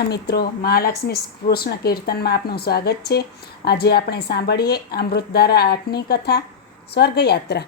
કૃષ્ણ મિત્રો, મહાલક્ષ્મી કૃષ્ણ કીર્તનમાં આપનું સ્વાગત છે। આજે આપણે સાંભળીએ અમૃતધારા 8ની કથા સ્વર્ગયાત્રા।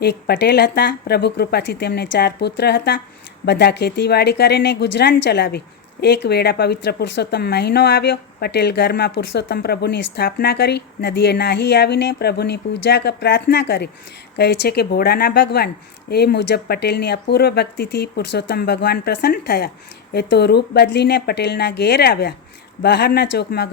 એક પટેલ હતા। પ્રભુ કૃપાથી તેમને 4 પુત્ર હતા। બધા ખેતીવાડી કરીને ગુજરાન ચલાવે। એક વેળા પવિત્ર પુરુષોત્તમ મહિનો આવ્યો। પટેલ ઘરમાં પુરુષોત્તમ પ્રભુની સ્થાપના કરી નદીએ નાહી આવીને પ્રભુની પૂજા પ્રાર્થના કરી। કહે છે કે ભોળાના ભગવાન એ મુજબ પટેલની અપૂર્વ ભક્તિથી પુરુષોત્તમ ભગવાન પ્રસન્ન થયા। એ તો રૂપ બદલીને પટેલના ઘેર આવ્યા। બહારના ચોકમાં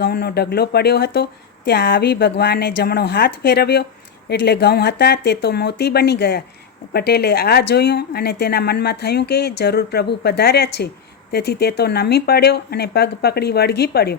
ઘઉંનો ઢગલો પડ્યો હતો। ત્યાં આવી ભગવાને જમણો હાથ ફેરવ્યો એટલે ઘઉં હતા તે તો મોતી બની ગયા। પટેલે આ જોયું અને તેના મનમાં થયું કે જરૂર પ્રભુ પધાર્યા છે। તેથી તે તો નમી પડ્યો અને પગ પકડી વળગી પડ્યો।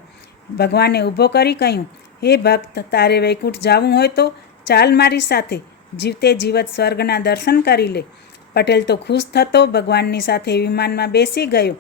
ભગવાને ઊભો કરી કહ્યું, હે ભક્ત, તારે વૈકુંઠ જવું હોય તો ચાલ મારી સાથે, જીવતે જીવત સ્વર્ગના દર્શન કરી લે। પટેલ તો ખુશ થતો ભગવાનની સાથે વિમાનમાં બેસી ગયો।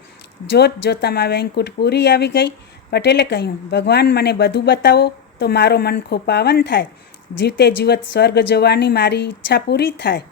જોત જોતામાં વૈકુંઠપુરી આવી ગઈ। પટેલે કહ્યું, ભગવાન મને બધું બતાવો તો મારો મનખો પાવન થાય, જીવતે જીવત સ્વર્ગ જોવાની મારી ઈચ્છા પૂરી થાય।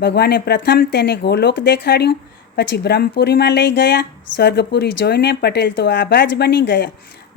ભગવાને પ્રથમ તેને ગોલોક દેખાડ્યું, પછી બ્રહ્મપુરીમાં લઈ ગયા। સ્વર્ગપુરી જોઈને પટેલ તો આભા જ બની ગયા।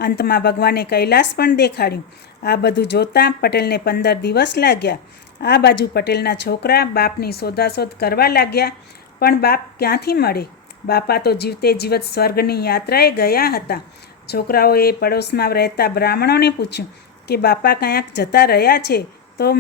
અંતમાં ભગવાને કૈલાસ પણ દેખાડ્યું। આ બધું જોતાં પટેલને 15 દિવસ લાગ્યા। આ બાજુ પટેલના છોકરા બાપની શોધાશોધ કરવા લાગ્યા, પણ બાપ ક્યાંથી મળે? બાપા તો જીવતે જીવત સ્વર્ગની યાત્રાએ ગયા હતા। છોકરાઓએ પડોશમાં રહેતા બ્રાહ્મણોને પૂછ્યું કે બાપા ક્યાંક જતા રહ્યા છે તો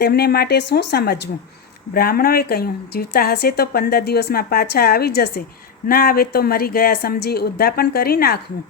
તેમને માટે શું સમજવું? બ્રાહ્મણોએ કહ્યું, જીવતા હશે તો 15 દિવસમાં પાછા આવી જશે, ના આવે તો મરી ગયા સમજી ઉદ્ધાપન કરી નાખવું।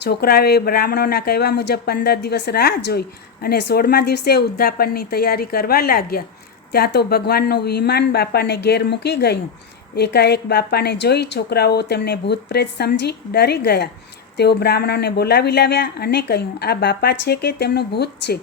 છોકરાઓએ બ્રાહ્મણોના કહેવા મુજબ 15 દિવસ રાહ જોઈ અને 16મા દિવસે ઉદ્ધાપનની તૈયારી કરવા લાગ્યા। ત્યાં તો ભગવાનનું વિમાન બાપાને ઘેર મૂકી ગયું। એકાએક બાપાને જોઈ છોકરાઓ તેમને ભૂત પ્રેત સમજી ડરી ગયા। તેઓ બ્રાહ્મણોને બોલાવી લાવ્યા અને કહ્યું, આ બાપા છે કે તેમનું ભૂત છે?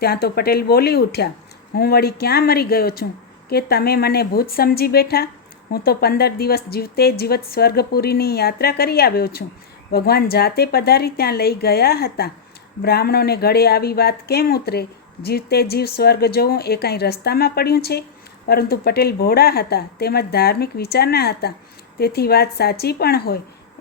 ત્યાં તો પટેલ બોલી ઉઠ્યા, હું વળી ક્યાં મરી ગયો છું કે તમે મને ભૂત સમજી બેઠા? હું તો 15 દિવસ જીવતે જીવત સ્વર્ગપુરીની યાત્રા કરી આવ્યો છું। ભગવાન જાતે પધારી ત્યાં લઈ ગયા હતા। બ્રાહ્મણોને ગળે આવી વાત કેમ ઉતરે? જીવતે જીવ સ્વર્ગ જોવું એ કંઈ રસ્તામાં પડ્યું છે? પરંતુ પટેલ ભોળા હતા, તેમજ ધાર્મિક વિચારના હતા, તેથી વાત સાચી પણ હોય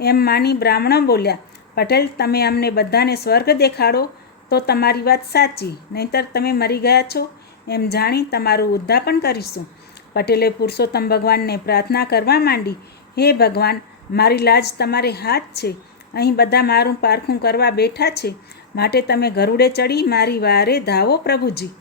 એમ માની બ્રાહ્મણો બોલ્યા, પટેલ, તમે અમને બધાને સ્વર્ગ દેખાડો તો તમારી વાત સાચી, નહીંતર તમે મરી ગયા છો એમ જાણી તમારું ઉદ્ધાપન કરીશું। પટેલે પુરુષોત્તમ ભગવાનને પ્રાર્થના કરવા માંડી, હે ભગવાન, મારી લાજ તમારે હાથ છે। અહીં બધા મારું પારખું કરવા બેઠા છે, માટે તમે ગરુડે ચડી મારી વારે ધાવો પ્રભુજી।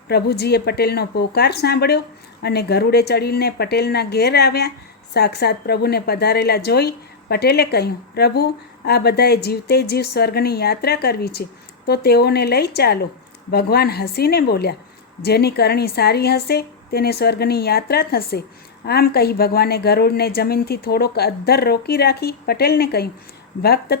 પ્રભુજીએ પટેલનો પોકાર સાંભળ્યો અને ગરુડે ચડીને પટેલના ઘેર આવ્યા। સાક્ષાત પ્રભુને પધારેલા જોઈ પટેલે કહ્યું, પ્રભુ, આ બધાએ જીવતે જીવ સ્વર્ગની યાત્રા કરવી છે તો તેઓને લઈ ચાલો। ભગવાન હસીને બોલ્યા, જેની કરણી સારી હશે તેને સ્વર્ગની યાત્રા થશે। આમ કહી ભગવાને ગરુડને જમીનથી થોડોક અદ્ધર રોકી રાખી પટેલને કહ્યું, ભક્ત,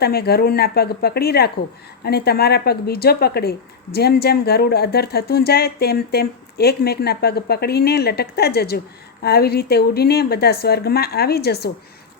તમે ગરુડના પગ પકડી રાખો અને તમારા પગ બીજો પકડે। જેમ જેમ ગરુડ અધર થતું જાય તેમ તેમ એકમેકના પગ પકડીને લટકતા જજો। આવી રીતે ઉડીને બધા સ્વર્ગમાં આવી જશો।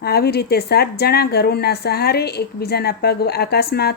આવી રીતે 7 જણા ગરુડના સહારે એકબીજાના પગ આકાશમાં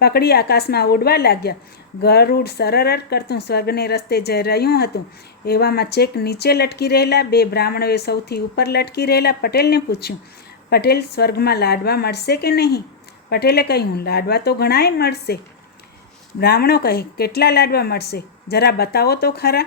પકડી આકાશમાં ઉડવા લાગ્યા। ગરુડ સરર કરતું સ્વર્ગને રસ્તે જઈ રહ્યું હતું। એવામાં છેક નીચે લટકી રહેલા 2 બ્રાહ્મણોએ સૌથી ઉપર લટકી રહેલા પટેલને પૂછ્યું, પટેલ, સ્વર્ગમાં લાડવા મળશે કે નહીં? પટેલે કહ્યું, લાડવા તો ઘણાય મળશે। બ્રાહ્મણો કહે, કેટલા લાડવા મળશે? જરા બતાવો તો ખરા।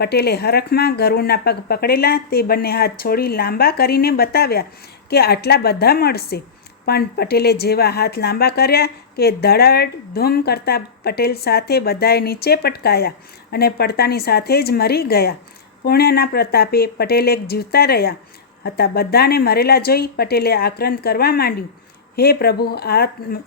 પટેલે હરખમાં ગરુડના પગ પકડેલા તે બંને હાથ છોડી લાંબા કરીને બતાવ્યા કે આટલા બધા મળશે। પણ પટેલે જેવા હાથ લાંબા કર્યા કે ધડ ધૂમ કરતા પટેલ સાથે બધાએ નીચે પટકાયા અને પડતાની સાથે જ મરી ગયા। પુણ્યના પ્રતાપે પટેલ એક જીવતા રહ્યા હતા। બધાને મરેલા જોઈ પટેલે આક્રંદ કરવા માંડ્યું, હે પ્રભુ,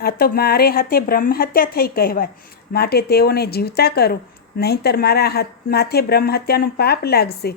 આ તો મારે હાથે બ્રહ્મહત્યા થઈ કહેવાય, માટે તેઓને જીવતા કરો, નહીંતર મારા માથે બ્રહ્મહત્યાનું પાપ લાગશે।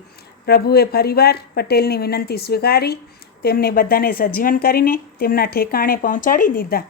પ્રભુએ ફરીવાર પટેલની વિનંતી સ્વીકારી તેમને બધાને સજીવન કરીને તેમના ઠેકાણે પહોંચાડી દીધા।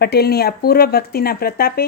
પટેલની અપૂર્વ ભક્તિના પ્રતાપે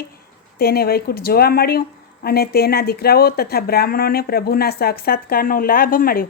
તેને વૈકુંઠ જોવા મળ્યું અને તેના દીકરાઓ તથા બ્રાહ્મણોને પ્રભુના સાક્ષાત્કારનો લાભ મળ્યો।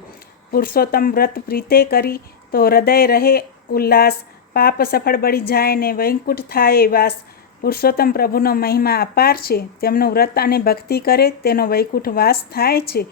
પુરુષોત્તમ વ્રત પ્રીતે કરી તો હૃદય રહે ઉલ્લાસ, પાપ સફળ બળી જાય ને વૈકુંઠ થાય વાસ। પુરુષોત્તમ પ્રભુનો મહિમા અપાર છે, તેમનું વ્રત અને ભક્તિ કરે તેનો વૈકુંઠ વાસ થાય છે।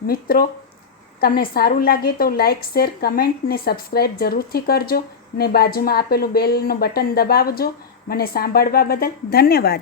મિત્રો, તમને સારું લાગે તો લાઇક, શેર, કમેન્ટ ને સબસ્ક્રાઈબ જરૂરથી કરજો। ને બાજુમાં આપેલું બેલનું બટન દબાવજો. મને સાંભળવા બદલ ધન્યવાદ.